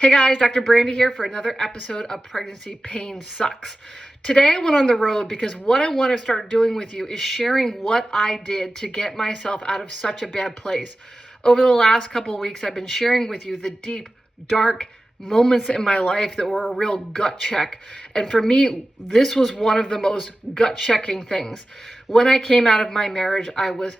Hey guys, Dr. Brandie here for another episode of Pregnancy Pain Sucks. Today I went on the road because what I want to start doing with you is sharing what I did to get myself out of such a bad place. Over the last couple of weeks, I've been sharing with you the deep, dark moments in my life that were a real gut check. And for me, this was one of the most gut checking things. When I came out of my marriage, I was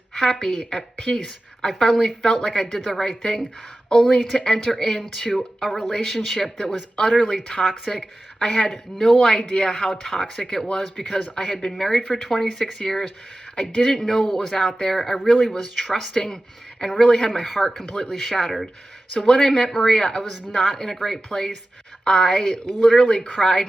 happy, at peace. I finally felt like I did the right thing, only to enter into a relationship that was utterly toxic. I had no idea how toxic it was because I had been married for 26 years. I didn't know what was out there. I really was trusting and really had my heart completely shattered. So when I met Maria, I was not in a great place. I literally cried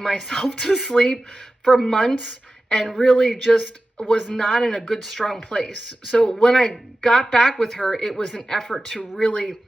myself to sleep for months and really just was not in a good, strong place. So when I got back with her, it was an effort to really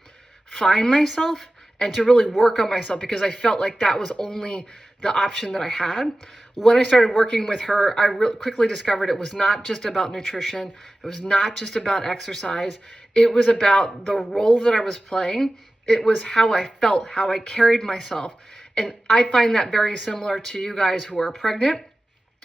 find myself and to really work on myself because I felt like that was only the option that I had. When I started working with her, I quickly discovered it was not just about nutrition. It was not just about exercise. It was about the role that I was playing. It was how I felt, how I carried myself. And I find that very similar to you guys who are pregnant,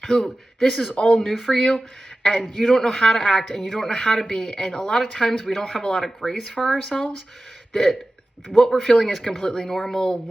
who this is all new for you and you don't know how to act and you don't know how to be. And a lot of times we don't have a lot of grace for ourselves, that what we're feeling is completely normal.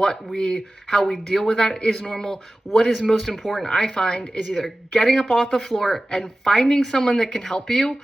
How we deal with that is normal. What is most important, I find, is either getting up off the floor and finding someone that can help you,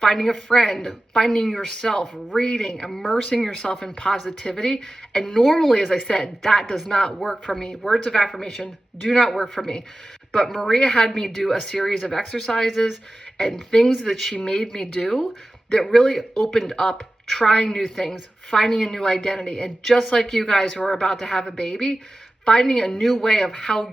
finding a friend, finding yourself, reading, immersing yourself in positivity. And normally, as I said, that does not work for me. Words of affirmation do not work for me. But Maria had me do a series of exercises and things that she made me do that really opened up trying new things, finding a new identity. And just like you guys who are about to have a baby, finding a new way of how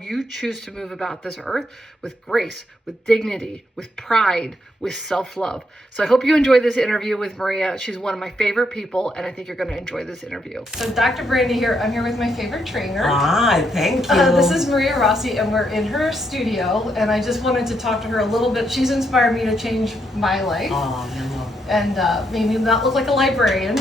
you choose to move about this earth with grace, with dignity, with pride, with self-love. So I hope you enjoy this interview with Maria. She's one of my favorite people, and I think you're going to enjoy this interview. So Dr. Brandie here. I'm here with my favorite trainer. Hi, thank you. This is Maria Rossi, and we're in her studio, and I just wanted to talk to her a little bit. She's inspired me to change my life. Oh, no. And made me not look like a librarian.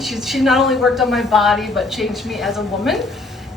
She not only worked on my body, but changed me as a woman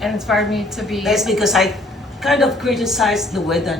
and inspired me to be. That's because I kind of criticized the way that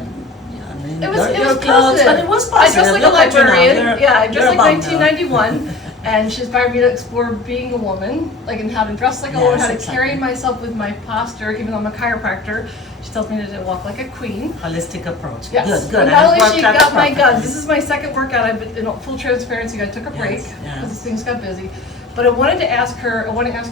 It was clothes, positive. but it was I positive. dressed like a Look at you now. librarian. I dressed you're like a bum now. 1991, and she inspired me to explore being a woman, like and how to dress like a woman, how to carry exactly. myself with my posture. Even though I'm a chiropractor, she tells me to walk like a queen. Holistic approach. Yes. Good. But not only she worked got my perfectly. guns. This is my second workout. I've been in full transparency. I took a break because things got busy. But I wanted to ask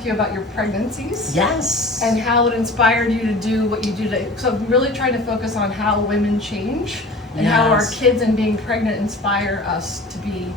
you about your pregnancies. Yes. And how it inspired you to do what you do today. So I'm really trying to focus on how women change and how our kids and being pregnant inspire us to be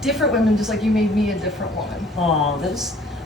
different women, just like you made me a different woman. Oh,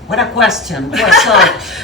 what a question. Well, so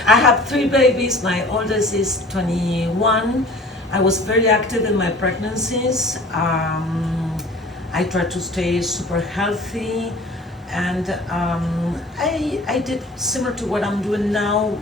I have 3 babies. My oldest is 21. I was very active in my pregnancies. I tried to stay super healthy. And I did similar to what I'm doing now,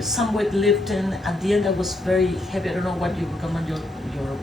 some weightlifting. At the end I was very heavy. I don't know what you recommend your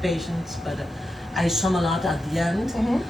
patients, but I swam a lot at the end. Mm-hmm.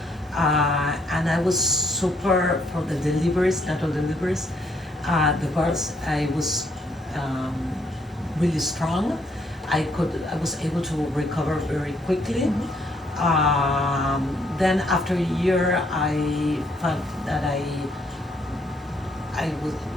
And I was super, for the deliveries, natural deliveries, the births, I was really strong. I was able to recover very quickly. Mm-hmm. Then after a year, I felt that I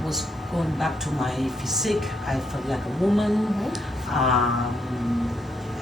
was going back to my physique. I felt like a woman. Mm-hmm.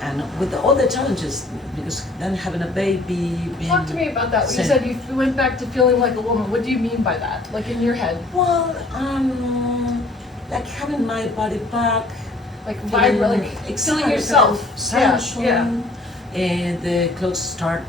And with all the challenges, because then having a baby. Talk to me about that. You said you went back to feeling like a woman. What do you mean by that? Like in your head? Well, like having my body back. Like vibrant, like feeling yourself. Sensual. Yeah. And the clothes start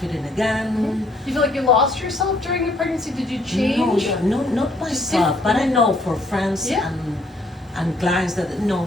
fitting again. Mm-hmm. You feel like you lost yourself during the pregnancy? Did you change? No, not myself, but I know for friends and clients that no,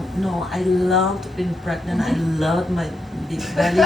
I loved being pregnant. Mm-hmm. I loved my big belly,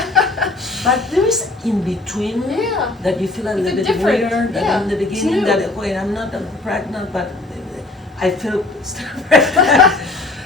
but there is in between that you feel a little bit weird. That in the beginning, that wait, I'm not pregnant, but I feel still pregnant.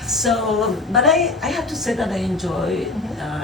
So, but I have to say that I enjoy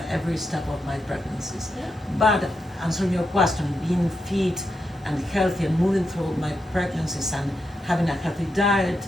every step of my pregnancies. Yeah. But answering your question, being fit and healthy and moving through my pregnancies and having a healthy diet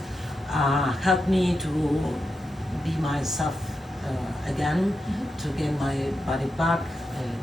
helped me to be myself again, to gain my body back,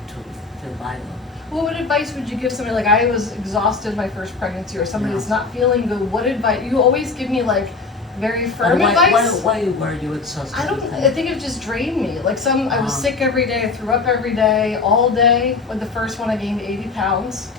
to feel vital. What advice would you give somebody, like I was exhausted my first pregnancy, or somebody that's not feeling good? What advice? You always give me like very firm advice. Why were you exhausted? I think it just drained me. Like I was sick every day, I threw up every day, all day. With the first one I gained 80 pounds.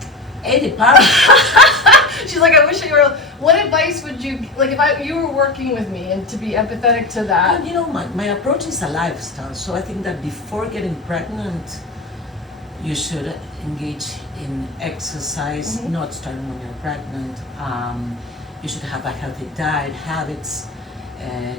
80 pounds? She's like, I wish I were. What advice would you, like if you were working with me and to be empathetic to that? Well, you know, my approach is a lifestyle. So I think that before getting pregnant, you should engage in exercise, not starting when you're pregnant. You should have a healthy diet, habits,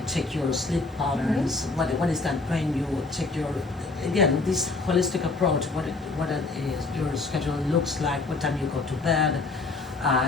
check your sleep patterns, what is that brain you check your, again, this holistic approach, what it is, your schedule looks like, what time you go to bed,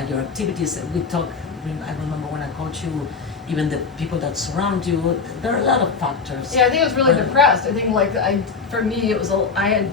your activities. We talk, I remember when I coach you, even the people that surround you, there are a lot of factors. Yeah, I think I was really depressed. I think like for me it was I had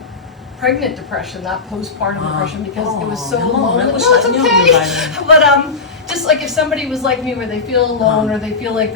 pregnant depression, not postpartum depression, because it was so lonely. No, it's okay. But just like if somebody was like me, where they feel alone, or they feel like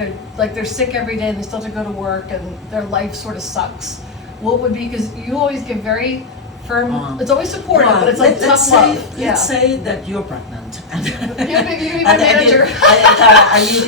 they're sick every day and they still have to go to work and their life sort of sucks. What would be, because you always give very firm. It's always supportive, but it's like tough love. Let's say that you're pregnant. Yeah, maybe you be my manager.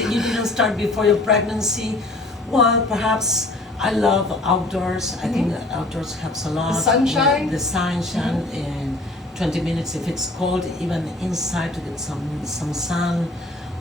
You didn't start before your pregnancy. Well, perhaps. I love outdoors. I think that outdoors helps a lot. The sunshine? The sunshine in 20 minutes if it's cold, even inside to get some sun.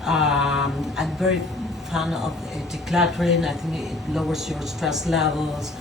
I'm very fan of decluttering. I think it lowers your stress levels.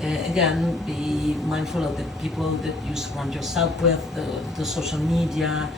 Again, be mindful of the people that you surround yourself with, the social media.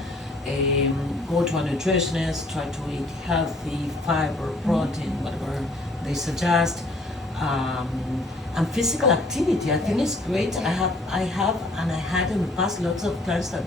Go to a nutritionist, try to eat healthy, fiber, protein, whatever they suggest. And physical activity, I think it's great. I have and I had in the past lots of clients that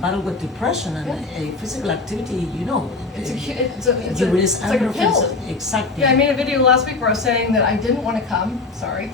battle with depression, and physical activity, you know, it's like a pill. Exactly. Yeah, I made a video last week where I was saying that I didn't want to come. Sorry.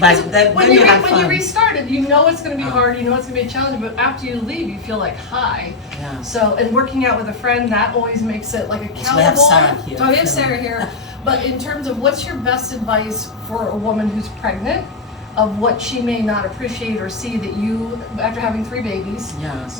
But when you restarted, you know it's going to be hard, you know it's going to be a challenge, but after you leave, you feel like high. Yeah. So, and working out with a friend, that always makes it like accountable. So we have Sarah here. So we have Sarah here. But in terms of what's your best advice for a woman who's pregnant, of what she may not appreciate or see that you, after having 3 babies,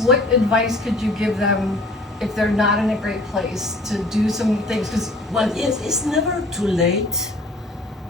what advice could you give them if they're not in a great place to do some things? Because it's never too late.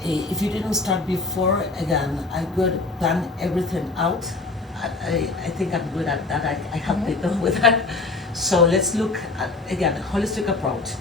If you didn't start before, again, I could plan everything out. I think I'm good at that. I help people with that. So let's look at, again, a holistic approach.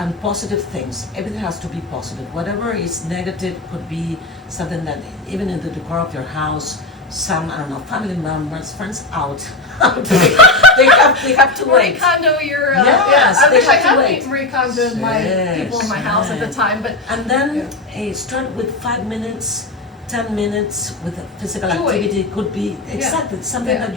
And positive things. Everything has to be positive. Whatever is negative could be something that, even in the decor of your house, some, I don't know, family members, friends out. they have to wait. Marie Kondo, you're yes, I wish I have had Marie Kondo my people in my house at the time, but and then start with 5 minutes, 10 minutes with a physical activity. It could be exactly something that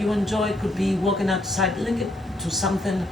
you enjoy. Could be walking outside. Link it to something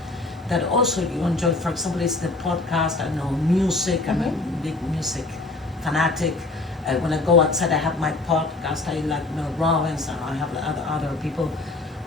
that also you enjoy. For example, it's the podcast. I know music. I'm a big music fanatic. When I go outside, I have my podcast. I like Mel Robbins, and I have other people.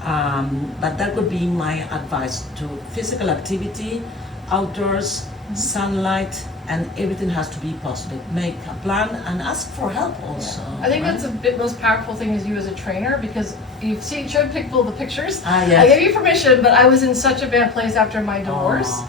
But that would be my advice to physical activity, outdoors, sunlight, and everything has to be positive. Make a plan and ask for help also. I think that's the most powerful thing is you as a trainer, because you've showed people the pictures. Yes. I gave you permission, but I was in such a bad place after my divorce.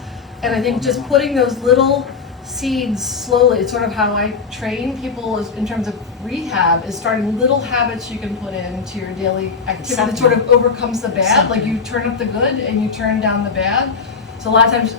And I think just putting those little seeds slowly, it's sort of how I train people in terms of rehab, is starting little habits you can put into your daily activity that sort of overcomes the bad. Like you turn up the good and you turn down the bad. So a lot of times,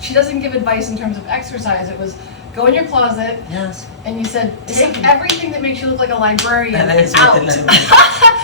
she doesn't give advice in terms of exercise. It was go in your closet, and you said take everything that makes you look like a librarian out.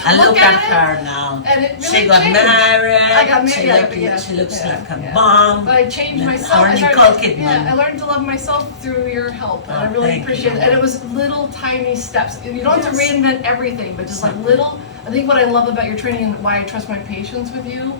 And look at her now. And it really she got married. I got married. She looks like a bomb. But I changed myself. I learned to love myself through your help, and I really appreciate it. And it was little tiny steps. You don't have to reinvent everything, but just like little. I think what I love about your training and why I trust my patients with you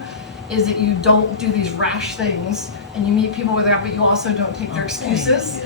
is that you don't do these rash things, and you meet people where they're at, but you also don't take their excuses.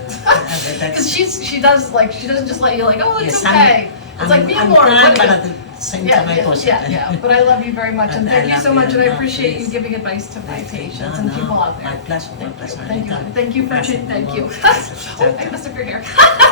Because she doesn't just let you like, oh, it's okay. It's like be more. But at the same Yeah, time I yeah, post yeah, it. yeah. But I love you very much, and I thank you love so much, you, and I no, appreciate you please. giving advice to my patients No, and people out there. My pleasure, my pleasure. Thank you. Anytime. Thank you for Pleasure. thank you. Ciao, Oh, I ciao. messed up your hair.